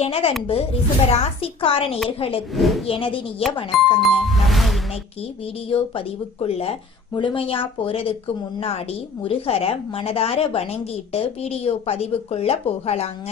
எனதன்பு ரிஷபராசிக்கார நேயர்களுக்கு எனது இனிய வணக்கங்க. நம்ம இன்னைக்கு வீடியோ பதிவுக்குள்ள முழுமையா போறதுக்கு முன்னாடி முருகரை மனதார வணங்கிட்டு வீடியோ பதிவுக்குள்ள போகலாங்க.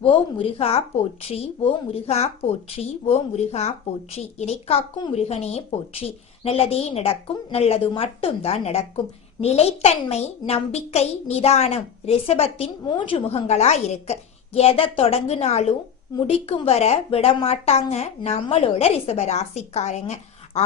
ஓ முருகா போற்றி, ஓ முருகா போற்றி, ஓ முருகா போற்றி, இணைக்காக்கும் முருகனே போற்றி. நல்லதே நடக்கும், நல்லது மட்டும்தான் நடக்கும். நிலைத்தன்மை, நம்பிக்கை, நிதானம் ரிஷபத்தின் 3 முகங்களா இருக்கு. எதை தொடங்குனாலும் முடிக்கும் வர விடமாட்டாங்க நம்மளோட ரிஷபராசிக்காரங்க.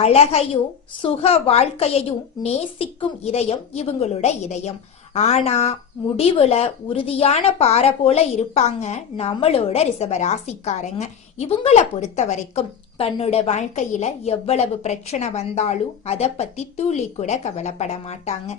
அழகையும் சுக வாழ்க்கையையும் நேசிக்கும் இதயம் இவங்களோட இதயம். ஆனா முடிவுல உறுதியான பாறை போல இருப்பாங்க நம்மளோட ரிஷபராசிக்காரங்க. இவங்கள பொறுத்த வரைக்கும் தன்னோட வாழ்க்கையில எவ்வளவு பிரச்சனை வந்தாலும் அதை பத்தி துளி கூட கவலைப்பட மாட்டாங்க.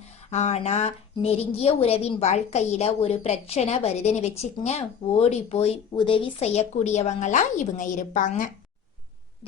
ஆனா நெருங்கிய உறவின் வாழ்க்கையில ஒரு பிரச்சனை வருதுன்னு வச்சுக்கங்க, ஓடி போய் உதவி செய்யக்கூடியவங்களா இவங்க இருப்பாங்க.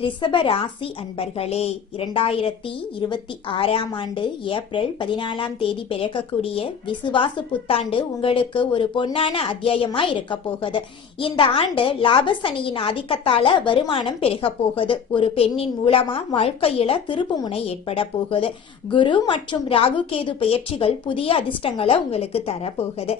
ரிஷப ராசி அன்பர்களே, 2026ஆம் ஆண்டு ஏப்ரல் 14ஆம் தேதி பிறக்கக்கூடிய விசுவாச புத்தாண்டு உங்களுக்கு ஒரு பொன்னான அத்தியாயமா இருக்க போகுது. இந்த ஆண்டு லாபசனியின் ஆதிக்கத்தால வருமானம் பெருக போகுது. ஒரு பெண்ணின் மூலமா வாழ்க்கையில திருப்பு முனை ஏற்பட போகுது. குரு மற்றும் ராகு கேது பெயர்ச்சிகள் புதிய அதிர்ஷ்டங்களை உங்களுக்கு தரப்போகுது.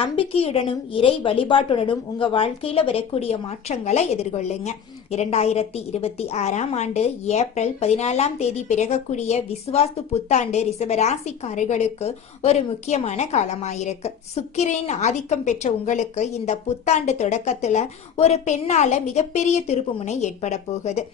நம்பிக்கையுடனும் இறை வழிபாட்டுடனும் உங்க வாழ்க்கையில வரக்கூடிய மாற்றங்களை எதிர்கொள்ளுங்க. 2026ஆம் ஆண்டு ஏப்ரல் 14ஆம் தேதி பிறக்கக்கூடிய விசுவாச புத்தாண்டு ரிஷபராசிக்காரர்களுக்கு ஒரு முக்கியமான காலமாயிருக்கு. சுக்கிரனின் ஆதிக்கம் பெற்ற உங்களுக்கு இந்த புத்தாண்டு தொடக்கத்துல ஒரு பெண்ணால மிகப்பெரிய திருப்புமுனை ஏற்பட போகுது.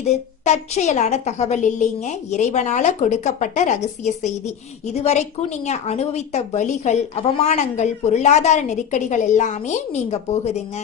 இது தற்செயலான தகவல் இல்லைங்க, இறைவனால கொடுக்கப்பட்ட ரகசிய செய்தி. இதுவரைக்கும் நீங்க அனுபவித்த வலிகள், அவமானங்கள், பொருளாதார நெருக்கடிகள் எல்லாமே நீங்க போகுதுங்க.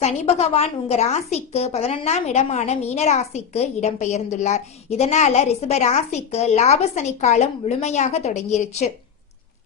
சனி பகவான் உங்க ராசிக்கு 11ஆம் இடமான மீன ராசிக்கு இடம் பெயர்ந்துள்ளார். இதனால ரிஷப ராசிக்கு லாப சனி காலம் முழுமையாக தொடங்கிருச்சு.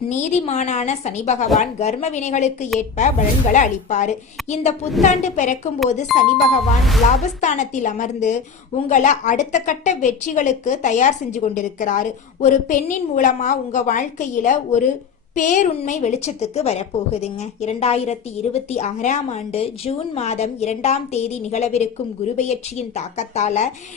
நீதிமானான சனி பகவான் கர்ம வினைகளுக்கு ஏற்ப பலன்களை அளிப்பாரு. இந்த புத்தாண்டு பிறக்கும் போது சனி பகவான் லாபஸ்தானத்தில் அமர்ந்து உங்களை அடுத்த கட்ட வெற்றிகளுக்கு தயார் செஞ்சு கொண்டிருக்கிறாரு. ஒரு பெண்ணின் மூலமா உங்க வாழ்க்கையில ஒரு பேருண்மை வெளிச்சத்துக்கு வரப்போகுதுங்க. 2026ஆம் ஆண்டு ஜூன் மாதம் 2ஆம் தேதி நிகழவிருக்கும் குருபெயர்ச்சியின் தாக்கத்தால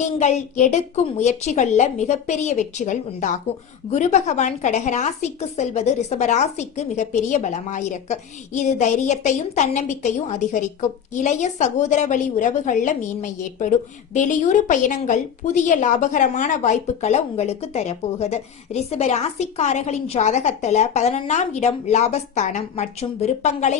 நீங்கள் எடுக்கும் முயற்சிகள்ல மிகப்பெரிய வெற்றிகள் உண்டாகும். குரு பகவான் கடகராசிக்கு செல்வது ரிஷபராசிக்கு மிகப்பெரிய பலமாயிருக்கு. இது தைரியத்தையும் தன்னம்பிக்கையும் அதிகரிக்கும். இளைய சகோதர வழி உறவுகள்ல மேன்மை ஏற்படும். வெளியூர் பயணங்கள் புதிய லாபகரமான வாய்ப்புகளை உங்களுக்கு தரப்போகுது. ரிஷபராசிக்காரர்களின் ஜாதகத்துல 11ஆம் இடம் லாபஸ்தானம் மற்றும் விருப்பங்களை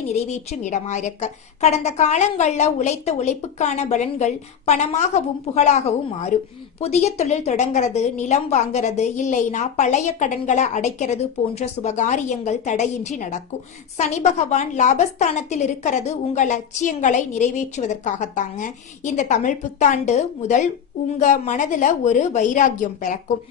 நிறைவேற்றும் இடமாயிருக்கு. கடந்த காலங்கள்ல உழைத்த உழைப்புக்கான பலன்கள் பணமாகவும் புகழாகவும் மாறும். புதிய தொழில் தொடங்கிறது, நிலம் வாங்கிறது, இல்லைனா பழைய கடன்களை அடைக்கிறது போன்ற சுபகாரியங்கள் தடையின்றி நடக்கும். சனி பகவான் லாபஸ்தானத்தில் இருக்கிறது உங்கள் லட்சியங்களை நிறைவேற்றுவதற்காகத்தாங்க. இந்த தமிழ் புத்தாண்டு முதல் உங்க மனதுல ஒரு வைராக்கியம் பிறக்கும்.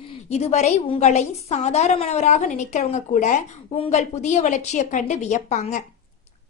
இதுவரை உங்களை சாதாரணமானவராக நினைக்கிறவங்க கூட உங்கள் புதிய வளர்ச்சியை கண்டு வியப்பாங்க.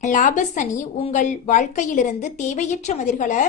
லாபசனி உங்கள் வாழ்க்கையிலிருந்து தேவையற்ற மதில்களை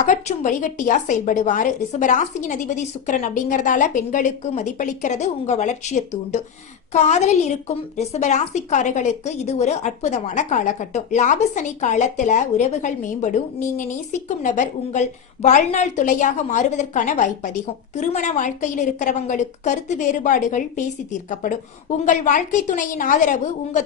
அகற்றும் வழிகட்டியா செயல்படுவாரு. ரிஷபராசியின் அதிபதி சுக்கிரன் அப்படிங்கறதால பெண்களுக்கு மதிப்பளிக்கிறது உங்க வளர்ச்சியை தூண்டும். காதலில் இருக்கும் ரிஷபராசிக்காரர்களுக்கு இது ஒரு அற்புதமான காலகட்டம். லாபசனி காலத்துல உறவுகள் மேம்படும். நீங்க நேசிக்கும் நபர் உங்கள் வாழ்நாள் துளையாக மாறுவதற்கான வாய்ப்பு அதிகம். திருமண வாழ்க்கையில் இருக்கிறவங்களுக்கு கருத்து வேறுபாடுகள் பேசி தீர்க்கப்படும். உங்கள் வாழ்க்கை துணையின் ஆதரவு உங்க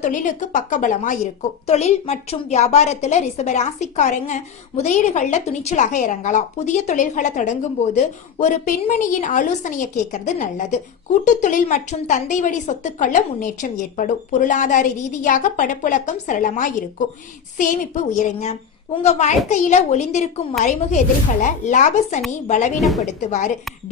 தொழிலுக்கு பக்கபலமா இருக்கும். தொழில் மற்றும் வியாபாரத்துல ரிஷபராசிக்காரங்க முதலீடுகள்ல துணிச்சலாக இறங்கலாம். புதிய தொழில்களை தொடங்கும் போது ஒரு பெண்மணியின் ஆலோசனையை கேட்கறது நல்லது. கூட்டு தொழில் மற்றும் தந்தை வழி சொத்துக்கள்ல முன்னேற்றம் ஏற்படும். பொருளாதார ரீதியாக பணப்புழக்கம் சரளமா இருக்கும். சேமிப்பு உயருங்க. உங்க வாழ்க்கையில ஒளிந்திருக்கும் மறைமுக எதிரிகளை லாபசனி பலவீனப்படுத்துவாரு.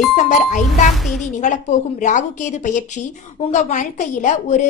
டிசம்பர் 5ஆம் தேதி நிகழப்போகும் ராகு கேது பெயர்ச்சி உங்க வாழ்க்கையில ஒரு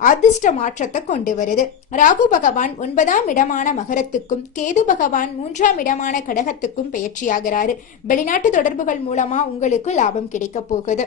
அதிர்ஷ்ட மாற்றத்தை கொண்டு வருது. ராகு பகவான் 9ஆம் இடமான மகரத்துக்கும் கேது பகவான் 3ஆம் இடமான கடகத்துக்கும் பெயர்ச்சியாகிறாரு. வெளிநாட்டு தொடர்புகள் மூலமா உங்களுக்கு லாபம் கிடைக்க போகுது.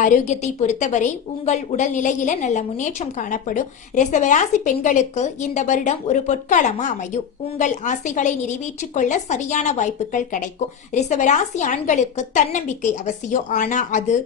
ஆரோக்கியத்தை பொறுத்தவரை உங்கள் உடல்நிலையில நல்ல முன்னேற்றம் காணப்படும். ரிஷபராசி பெண்களுக்கு இந்த வருடம் ஒரு பொற்காலமா அமையும். உங்கள் ஆசைகளை நிறைவேற்றிக் கொள்ள சரியான வாய்ப்புகள் கிடைக்கும். ரிஷபராசி ஆண்களுக்கு தன்னம்பிக்கை அவசியம், ஆனா அது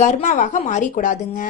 கர்மாவாக மாறிக்கூடாதுங்க.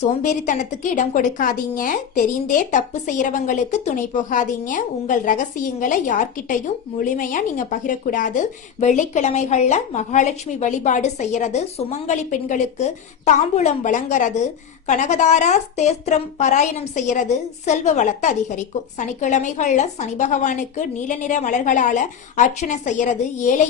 சோம்பேறித்தனத்துக்கு இடம் கொடுக்காதீங்க. தெரிந்தே தப்பு செய்யறவங்களுக்கு துணை போகாதீங்க. உங்கள் ரகசியங்களை யார்கிட்டையும் முழுமையா நீங்க பகிரக்கூடாது. வெள்ளிக்கிழமைகள்ல மகாலட்சுமி வழிபாடு செய்யறது, சுமங்கலி பெண்களுக்கு தாம்பூலம் வழங்குறது, கனகதாரா ஸ்தோத்திரம் பாராயணம் செய்யறது செல்வ வளத்தை அதிகரிக்கும். சனிக்கிழமைகள்ல சனி பகவானுக்கு நீல நிற மலர்களால அர்ச்சனை செய்யறது, ஏழை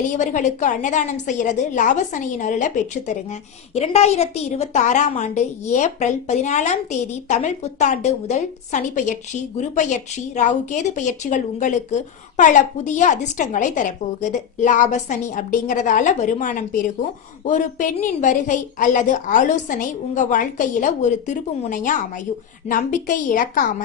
எளியவர்களுக்கு அன்னதானம் செய்யறது லாப சனியின் அருளை பெற்று தருங்க. 2026ஆம் ஆண்டு ஏப்ரல் 14ஆம் தேதி தமிழ் புத்தாண்டு முதல் சனி பெயர்ச்சி, குரு பெயர்ச்சி, ராகு கேது பெயர்ச்சிகள் உங்களுக்கு பல புதிய அதிர்ஷ்டங்களை தரப்போகுது. லாப சனி அப்படிங்கறதால வருமானம் பெருகும். ஒரு பெண்ணின் வருகை அல்லது ஆலோசனை உங்க வாழ்க்கையில ஒரு திருப்பு முனையா அமையும். நம்பிக்கை இழக்காம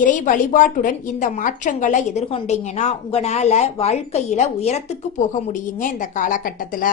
இறை வழிபாட்டுடன் இந்த மாற்றங்களை எதிர்கொண்டீங்கன்னா உங்களால வாழ்க்கையில உயரத்துக்கு போக முடியுங்க. இந்த காலகட்டத்துல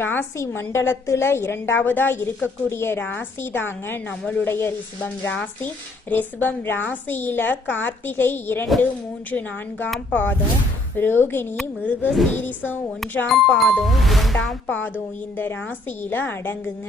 ராசி மண்டலத்துல இரண்டாவதா இருக்கக்கூடிய ராசி தாங்க நம்மளுடைய ரிஷபம் ராசி. ரிஷபம் ராசியில கார்த்திகை 2, 3, 4ஆம் பாதம், ரோகிணி மிருகசீரிசம் 1ஆம் பாதம், 2ஆம் பாதம் இந்த ராசியில அடங்குங்க.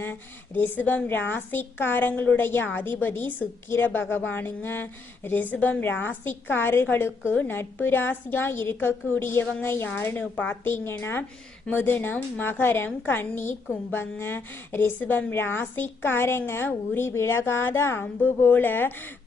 ரிஷபம் ராசிக்காரங்களுடைய அதிபதி சுக்கிர பகவானுங்க. ரிஷபம் ராசிக்காரர்களுக்கு நட்பு ராசியா இருக்கக்கூடியவங்க யாருன்னு பார்த்தீங்கன்னா மிதுனம், மகரம், கன்னி, கும்பங்க. ரிஷபம் ராசிக்காரங்க உரி விலகாத அம்பு போல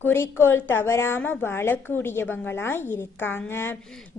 குறிக்கோள் தவறாம வாழக்கூடியவங்களா இருக்காங்க.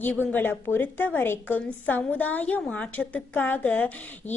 இவங்களை பொறுத்த வரைக்கும் சமுதாய மாற்றத்துக்காக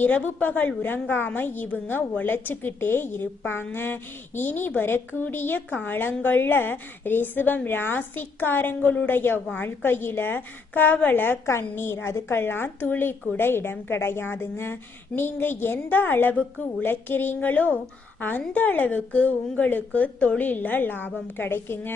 இரவு பகல் உறங்காம இவங்க உழைச்சுக்கிட்டே இருப்பாங்க. இனி வரக்கூடிய காலங்கள்ல ரிஷபம் ராசிக்காரங்களுடைய வாழ்க்கையில கவலை, கண்ணீர் அதுக்கெல்லாம் துளி கூட இடம் கிடையாதுங்க. நீங்க எந்த அளவுக்கு உழைக்கிறீங்களோ அந்த அளவுக்கு உங்களுக்கு தொழில லாபம் கிடைக்குங்க.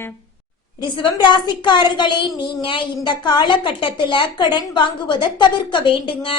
ரிஷபம் ராசிக்காரர்களே, நீங்க இந்த காலகட்டத்துல கடன் வாங்குவதை தவிர்க்க வேண்டுங்க.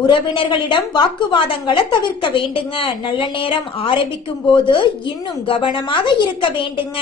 உறவினர்களிடம் வாக்குவாதங்களை தவிர்க்க வேண்டுங்க. நல்ல நேரம் ஆரம்பிக்கும் போது இன்னும் கவனமாக இருக்க வேண்டுங்க.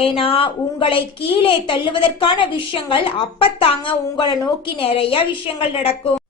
ஏன்னா உங்களை கீழே தள்ளுவதற்கான விஷயங்கள் அப்பத்தாங்க உங்களை நோக்கி நிறைய விஷயங்கள் நடக்கும்.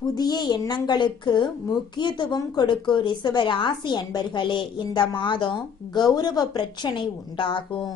புதிய எண்ணங்களுக்கு முக்கியத்துவம் கொடுக்கும் ரிஷப ராசி அன்பர்களே, இந்த மாதம் கௌரவ பிரச்சனை உண்டாகும்.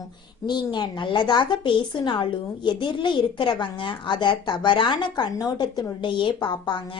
நீங்க நல்லதாக பேசினாலும் எதிரில் இருக்கிறவங்க அதை தவறான கண்ணோட்டத்தினுடையே பார்ப்பாங்க.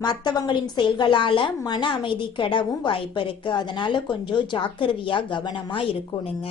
மற்றவங்களின் செயல்களால மன அமைதி கெடவும் வாய்ப்பு இருக்கு. அதனால கொஞ்சம் ஜாக்கிரதையா கவனமா இருக்கணுங்க.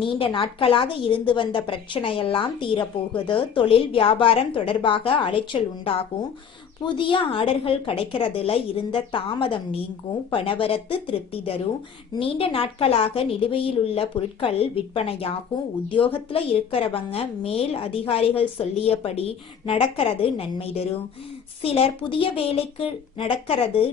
நீண்ட நாட்களாக இருந்து வந்த பிரச்சனையெல்லாம் தீரப்போகுது. தொழில் வியாபாரம் தொடர்பாக அலைச்சல் உண்டாகும். புதிய ஆர்டர்கள் கிடைக்கிறதுல இருந்த தாமதம் நீங்கும். பணவரத்து திருப்தி தரும். நீண்ட நாட்களாக நிலுவையில் உள்ள பொருட்கள் விற்பனையாகும். உத்தியோகத்துல இருக்கிறவங்க மேல் அதிகாரிகள் சொல்லியபடி நடக்கிறது நன்மை தரும். சிலர் புதிய வேலைக்கு நடக்கிறது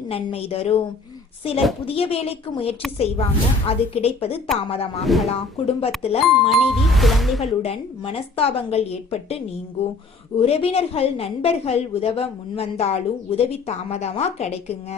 நன்மை தரும். சிலர் புதிய வேலைக்கு முயற்சி செய்வாங்க, அது கிடைப்பது தாமதமாகலாம். குடும்பத்துல மனைவி குழந்தைகளுடன் மனஸ்தாபங்கள் ஏற்பட்டு நீங்கும். உறவினர்கள் நண்பர்கள் உதவ முன்வந்தாலும் உதவி தாமதமா கிடைக்குங்க.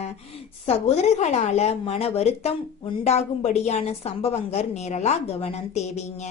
சகோதரர்களால மன வருத்தம் உண்டாகும்படியான சம்பவங்கள் நேரலாம், கவனம் தேவைங்க.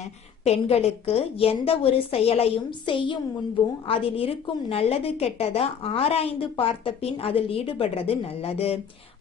பெண்களுக்கு எந்த ஒரு செயலையும் செய்யும் முன்பும் அதில் இருக்கும் நல்லது கெட்டதை ஆராய்ந்து பார்த்த பின் அதில் ஈடுபடுறது நல்லது.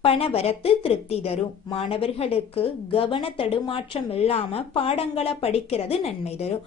பணவரத்து திருப்தி தரும். மாணவர்களுக்கு கவன தடுமாற்றம் இல்லாம பாடங்களை படிக்கிறது நன்மை தரும்.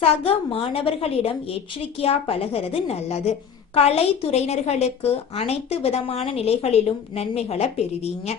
சக மாணவர்களிடம் எச்சரிக்கையா பழகிறது நல்லது. கலைத்துறையினர்களுக்கு அனைத்து விதமான நிலைகளிலும் நன்மைகளை பெறுவீங்க.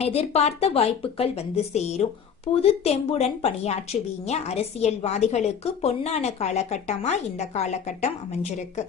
எதிர்பார்த்த வாய்ப்புகள் வந்து சேரும். புது தெம்புடன் பணியாற்றுவீங்க. அரசியல்வாதிகளுக்கு பொன்னான காலகட்டமா இந்த காலகட்டம் அமைஞ்சிருக்கு.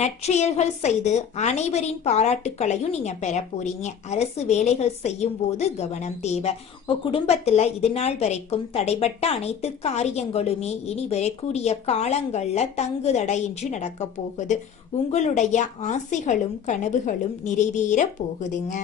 நற்செயல்கள் செய்து அனைவரின் பாராட்டுக்களையும் நீங்க பெற போறீங்க. அரசு வேலைகள் செய்யும் போது கவனம் தேவை. உங்க குடும்பத்துல இது நாள் வரைக்கும் தடைபட்ட அனைத்து காரியங்களுமே இனி வரக்கூடிய காலங்கள்ல தங்கு தடையின்றி நடக்க போகுது. உங்களுடைய ஆசைகளும் கனவுகளும் நிறைவேற போகுதுங்க.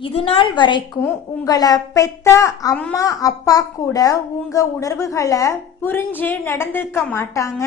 இது நாள் வரைக்கும் உங்களை பெத்த அம்மா அப்பா கூட உங்க உணர்வுகளை புரிஞ்சு நடந்திருக்க மாட்டாங்க.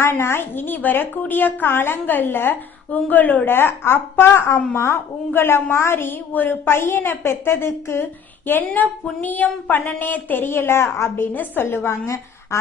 ஆனா இனி வரக்கூடிய காலங்கள்ல உங்களோட அப்பா அம்மா உங்களை மாதிரி ஒரு பையனை பெத்ததுக்கு என்ன புண்ணியம் பண்ணனே தெரியல அப்படின்னு சொல்லுவாங்க.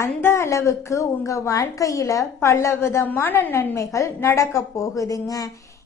அந்த அளவுக்கு உங்க வாழ்க்கையில பல விதமான நன்மைகள் நடக்க போகுதுங்க.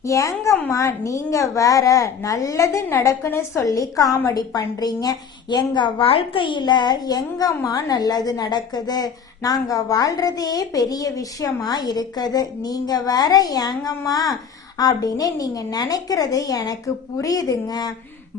ஏங்கம்மா நீங்க வேற நல்லது நடக்குன்னு சொல்லி காமெடி பண்றீங்க? எங்க வாழ்க்கையில எங்கம்மா நல்லது நடக்குது? நாங்க வாழ்றதே பெரிய விஷயமா இருக்குது, நீங்க வேற ஏங்கம்மா அப்படின்னு நீங்க நினைக்கிறது எனக்கு புரியுதுங்க.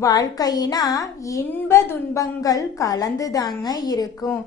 வாழ்க்கையினா இன்ப துன்பங்கள் கலந்துதாங்க இருக்கும்.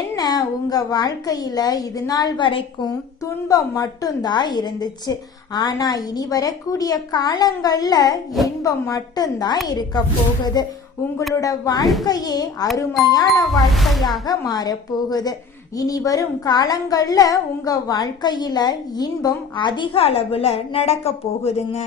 என்ன உங்க வாழ்க்கையில இது நாள் வரைக்கும் துன்பம் மட்டும்தான் இருந்துச்சு, ஆனா இனி வரக்கூடிய காலங்கள்ல இன்பம் மட்டும்தான் இருக்க போகுது. உங்களோட வாழ்க்கையே அருமையான வாழ்க்கையாக மாறப்போகுது. இனி வரும் காலங்கள்ல உங்க வாழ்க்கையில இன்பம் அதிக அளவுல நடக்க போகுதுங்க.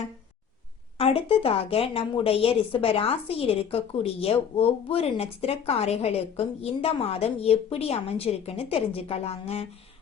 அடுத்ததாக நம்முடைய ரிஷப ராசியில் இருக்கக்கூடிய ஒவ்வொரு நட்சத்திரக்காரர்களுக்கும் இந்த மாதம் எப்படி அமைஞ்சிருக்குன்னு தெரிஞ்சுக்கலாங்க.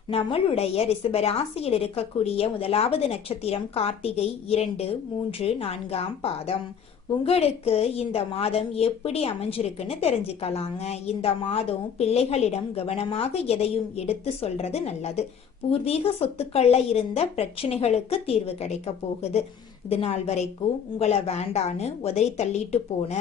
நம்மளுடைய ரிஷப ராசியில் இருக்கக்கூடிய முதலாவது நட்சத்திரம் கார்த்திகை 2, 3, 4ஆம் பாதம். உங்களுக்கு இந்த மாதம் எப்படி அமைஞ்சிருக்குன்னு தெரிஞ்சுக்கலாங்க. இந்த மாதம் பிள்ளைகளிடம் கவனமாக எதையும் எடுத்து சொல்றது நல்லது. பூர்வீக சொத்துக்கள்ல இருந்த பிரச்சனைகளுக்கு தீர்வு கிடைக்க போகுது. இது நாள் வரைக்கும் உங்களை வேண்டான்னு உதறி தள்ளிட்டு போன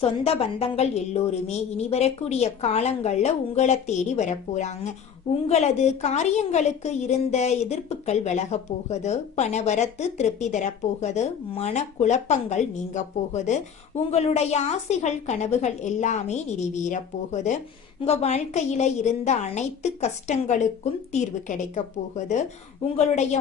சொந்த பந்தங்கள் எல்லோருமே இனி வரக்கூடிய காலங்கள்ல உங்களை தேடி வரப்போறாங்க. உங்களது காரியங்களுக்கு இருந்த எதிர்ப்புகள் விலக போகுது. பணவரத்து திருப்தி தரப்போகுது. மன குழப்பங்கள் நீங்க போகுது. உங்களுடைய ஆசைகள் கனவுகள் எல்லாமே நிறைவேற போகுது. உங்க வாழ்க்கையில இருந்த அனைத்து கஷ்டங்களுக்கும் தீர்வு கிடைக்க போகுது. உங்களுடைய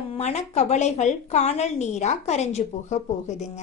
மனக்கவலைகள் காணல் நீரா கரைஞ்சு போக போகுதுங்க.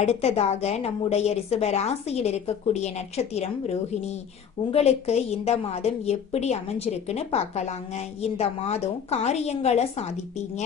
அடுத்ததாக நம்முடைய ரிஷப ராசியில் இருக்கக்கூடிய நட்சத்திரம் ரோஹிணி. உங்களுக்கு இந்த மாதம் எப்படி அமைஞ்சிருக்குன்னு பார்க்கலாங்க. இந்த மாதம் காரியங்களை சாதிப்பீங்க.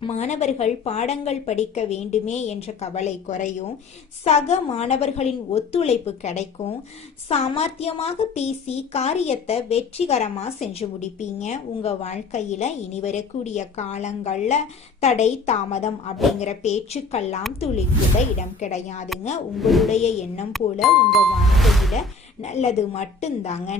மாணவர்கள் பாடங்கள் படிக்க வேண்டுமே என்ற கவலை குறையும். சக மாணவர்களின் ஒத்துழைப்பு கிடைக்கும். சாமர்த்தியமாக பேசி காரியத்தை வெற்றிகரமா செஞ்சு முடிப்பீங்க. உங்க வாழ்க்கையில இனி வரக்கூடிய காலங்கள்ல தடை தாமதம் அப்படிங்கிற பேச்சுக்கெல்லாம் துளி கூட இடம் கிடையாதுங்க. உங்களுடைய எண்ணம் போல உங்க வாழ்க்கையில நல்லது மட்டும்தாங்க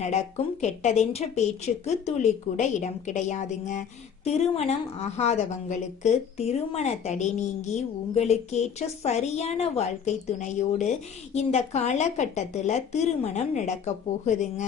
நடக்கும். கெட்டதென்ற பேச்சுக்கு துளி கூட இடம் கிடையாதுங்க. திருமணம் ஆகாதவங்களுக்கு திருமண தடை நீங்கி உங்களுக்கேற்ற சரியான வாழ்க்கை துணையோடு இந்த காலகட்டத்தில் திருமணம் நடக்க போகுதுங்க.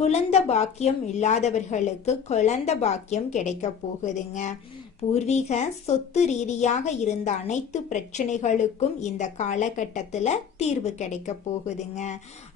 குழந்தை பாக்கியம் இல்லாதவர்களுக்கு குழந்தை பாக்கியம் கிடைக்க போகுதுங்க. பூர்வீக சொத்து ரீதியாக இருந்த அனைத்து பிரச்சனைகளுக்கும் இந்த காலகட்டத்தில் தீர்வு கிடைக்க போகுதுங்க.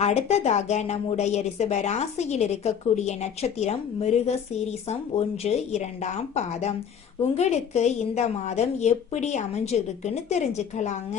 அடுத்ததாக நம்முடைய ரிஷப ராசியில் இருக்கக்கூடிய நட்சத்திரம் மிருக சீரிசம் 1, 2ஆம் பாதம். உங்களுக்கு இந்த மாதம் எப்படி அமைஞ்சிருக்குன்னு தெரிஞ்சுக்கலாங்க.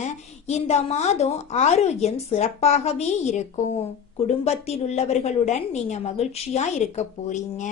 இந்த மாதம் ஆரோக்கியம் சிறப்பாகவே இருக்கும். குடும்பத்தில் உள்ளவர்களுடன் நீங்க மகிழ்ச்சியா இருக்க போறீங்க.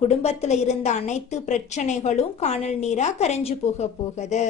குடும்பத்துல இருந்த அனைத்து பிரச்சனைகளும் காணல் நீரா கரைஞ்சு போகுது.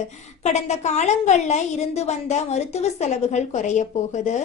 கடந்த காலங்கள்ல இருந்து வந்த மருத்துவ செலவுகள் குறைய போகுது.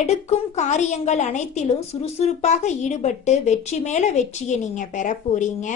எடுக்கும் காரியங்கள் அனைத்திலும் சுறுசுறுப்பாக ஈடுபட்டு வெற்றி மேல வெற்றியை நீங்க பெற போறீங்க.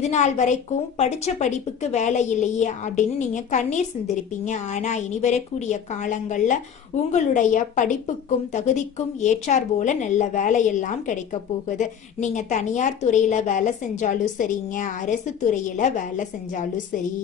இது நாள் வரைக்கும் படிச்ச படிப்புக்கு வேலை இல்லையே அப்படின்னு நீங்க கண்ணீர் சிந்திருப்பீங்க. ஆனா இனி வரக்கூடிய காலங்கள்ல உங்களுடைய படிப்புக்கும் தகுதிக்கும் ஏற்றார் போல நல்ல வேலையெல்லாம் கிடைக்க போகுது. நீங்க தனியார் துறையில வேலை செஞ்சாலும் சரிங்க, அரசு துறையில வேலை செஞ்சாலும் சரி,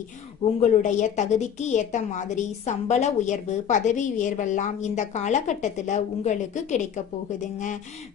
உங்களுடைய தகுதிக்கு ஏத்த மாதிரி சம்பள உயர்வு பதவி உயர்வெல்லாம் இந்த காலகட்டத்துல உங்களுக்கு கிடைக்க போகுதுங்க.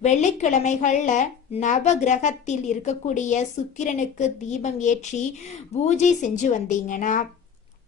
வெள்ளிக்கிழமைகள்ல நவ கிரகத்தில் இருக்கக்கூடிய சுக்கிரனுக்கு தீபம் ஏற்றி பூஜை செஞ்சு வந்தீங்கன்னா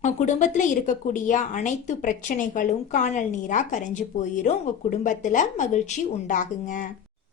குடும்பத்துல இருக்கக்கூடிய அனைத்து பிரச்சனைகளும் காணல் நீரா கரைஞ்சு போயிரும். உங்க குடும்பத்துல மகிழ்ச்சி உண்டாகுங்க.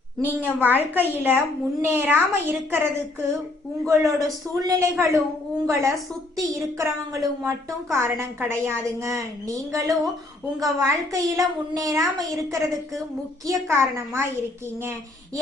நீங்க வாழ்க்கையில முன்னேறாம இருக்கிறதுக்கு உங்களோட சூழ்நிலைகளும் உங்களை சுத்தி இருக்கிறவங்களும் மட்டும் காரணம் கிடையாதுங்க. நீங்களும் உங்க வாழ்க்கையில முன்னேறாம இருக்கிறதுக்கு முக்கிய காரணமா இருக்கீங்க.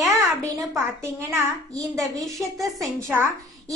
ஏன் அப்படின்னு பார்த்தீங்கன்னா, இந்த விஷயத்த செஞ்சா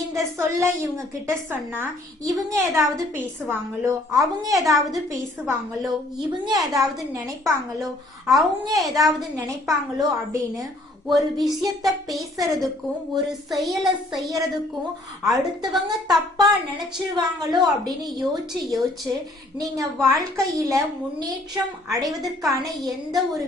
இந்த சொல்ல இவங்க கிட்ட சொன்னா இவங்க ஏதாவது பேசுவாங்களோ, அவங்க ஏதாவது பேசுவாங்களோ, இவங்க ஏதாவது நினைப்பாங்களோ, அவங்க ஏதாவது நினைப்பாங்களோ அப்படின்னு ஒரு விஷயத்த பேசுறதுக்கும் ஒரு செயலை செய்யறதுக்கும் அடுத்தவங்க தப்பா நினைச்சிருவாங்களோ அப்படின்னு யோசிச்சு நீங்க வாழ்க்கையில முன்னேற்றம் அடைவதற்கான எந்த ஒரு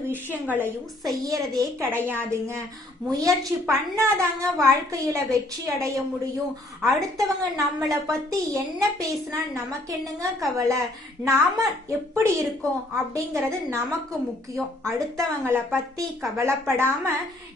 விஷயங்களையும் செய்யறதே கிடையாதுங்க. முயற்சி பண்ணாதாங்க வாழ்க்கையில வெற்றி அடைய முடியும். அடுத்தவங்க நம்மளை பத்தி என்ன பேசினா நமக்கு என்னங்க கவலை, நாம எப்படி இருக்கோம் அப்படிங்கிறது நமக்கு முக்கியம். அடுத்தவங்களை பத்தி கவலைப்படாம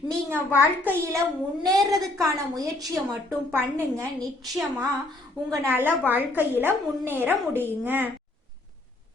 நீங்க வாழ்க்கையில முன்னேறதுக்கான முயற்சியை மட்டும் பண்ணுங்க. நிச்சயமா உங்களால வாழ்க்கையில முன்னேற முடியுங்க.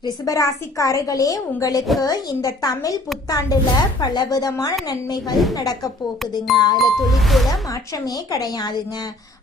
ரிஷபராசிக்காரர்களே, உங்களுக்கு இந்த தமிழ் புத்தாண்டுல பலவிதமான நன்மைகள் நடக்க போகுதுங்க. அதுல துளிக்கூட மாற்றமே கிடையாதுங்க.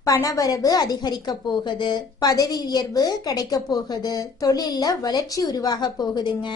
பணவரவு அதிகரிக்க போகுது, பதவி உயர்வு கிடைக்க போகுது, தொழில்ல வளர்ச்சி உருவாக போகுதுங்க.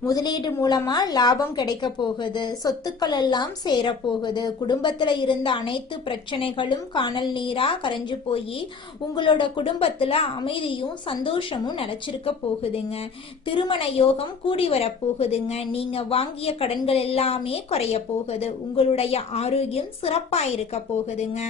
முதலீடு மூலமா லாபம் கிடைக்க போகுது, சொத்துக்கள் எல்லாம் சேர போகுது. குடும்பத்துல இருந்த அனைத்து பிரச்சனைகளும் காணல் நீரா கரைஞ்சு போய் உங்களோட குடும்பத்துல அமைதியும் சந்தோஷமும் நிலைச்சிருக்க போகுதுங்க. திருமண யோகம் கூடி வர போகுதுங்க. நீங்க வாங்கிய கடன்கள் எல்லாமே குறைய போகுது. உங்களுடைய ஆரோக்கியம் சிறப்பா இருக்க போகுதுங்க.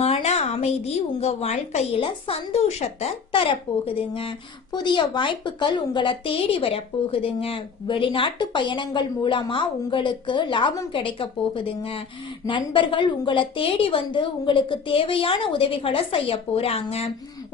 மன அமைதி உங்க வாழ்க்கையில சந்தோஷத்தை தரப்போகுதுங்க. புதிய வாய்ப்புகள் உங்களை தேடி வரப்போகுதுங்க. வெளிநாட்டு பயணங்கள் மூலமா உங்களுக்கு லாபம் கிடைக்க போகுதுங்க. நண்பர்கள் உங்களை தேடி வந்து உங்களுக்கு தேவையான உதவிகளை செய்ய போறாங்க.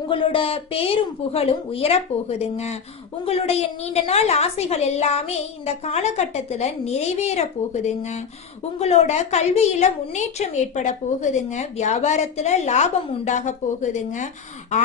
உங்களோட பேரும் புகழும் உயரப்போகுதுங்க. உங்களுடைய நீண்ட நாள் ஆசைகள் எல்லாமே இந்த காலகட்டத்துல நிறைவேற போகுதுங்க. உங்களோட கல்வியில முன்னேற்றம் ஏற்பட போகுதுங்க. வியாபாரத்துல லாபம் உண்டாக போகுதுங்க.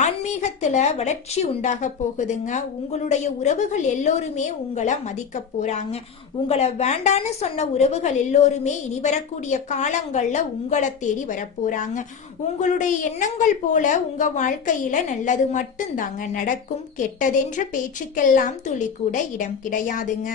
ஆன்மீகத்துல வளர்ச்சி உண்டாக போகுதுங்க. உங்களுடைய உறவுகள் எல்லோருமே உங்களை மதிக்க போறாங்க. உங்களை வேண்டான்னு சொன்ன உறவுகள் எல்லோருமே இனி வரக்கூடிய காலங்கள்ல உங்களை தேடி வரப்போறாங்க. உங்களுடைய எண்ணங்கள் போல உங்க வாழ்க்கையில நல்லது மட்டும்தாங்க நடக்கும். கெட்டதென்ற பேச்சுக்கெல்லாம் துளி கூட இடம் கிடையாதுங்க.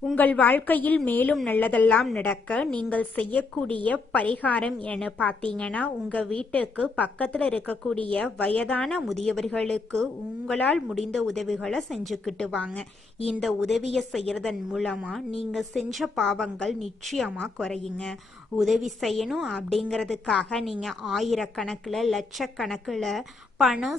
உங்கள் வாழ்க்கையில் மேலும் நல்லதெல்லாம் நடக்க நீங்கள் செய்யக்கூடிய பரிகாரம் என பார்த்தீங்கன்னா, உங்க வீட்டுக்கு பக்கத்துல இருக்கக்கூடிய வயதான முதியவர்களுக்கு உங்களால் முடிந்த உதவிகளை செஞ்சுக்கிட்டு வாங்க. இந்த உதவியை செய்யறதன் மூலமா நீங்க செஞ்ச பாவங்கள் நிச்சயமா குறையுங்க. உதவி செய்யணும் அப்படிங்கிறதுக்காக நீங்க ஆயிரக்கணக்கில் லட்சக்கணக்கில் பணம்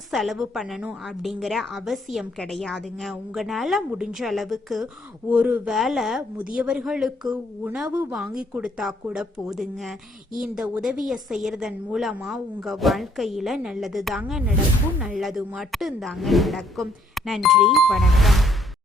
செலவு பண்ணணும் அப்படிங்கிற அவசியம் கிடையாதுங்க. உங்களால் முடிஞ்ச அளவுக்கு ஒரு வேளை முதியவர்களுக்கு உணவு வாங்கி கொடுத்தா கூட போதுங்க. இந்த உதவியை செய்யறதன் மூலமா உங்க வாழ்க்கையில நல்லது தாங்க நடக்கும். நல்லது மட்டும்தாங்க நடக்கும். நன்றி, வணக்கம்.